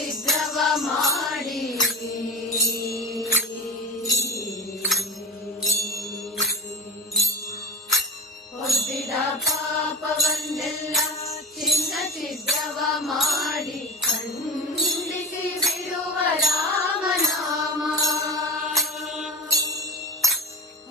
ಛಿದ್ರವ ಮಾಡಿ ಹೊತ್ತಿದ ಪಾಪವನ್ನೆಲ್ಲ ಚಿನ್ನ ಛಿದ್ರವ ಮಾಡಿ ಖಂಡಿಸಿ ಬಿಡುವ ರಾಮನಾಮ.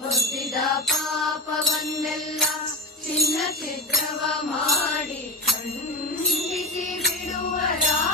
ಹೊತ್ತಿದ ಪಾಪವನ್ನೆಲ್ಲ ಚಿನ್ನ ಛಿದ್ರವ ಮಾಡಿ ಖಂಡಿಸಿ ಬಿಡುವ ರಾಮ.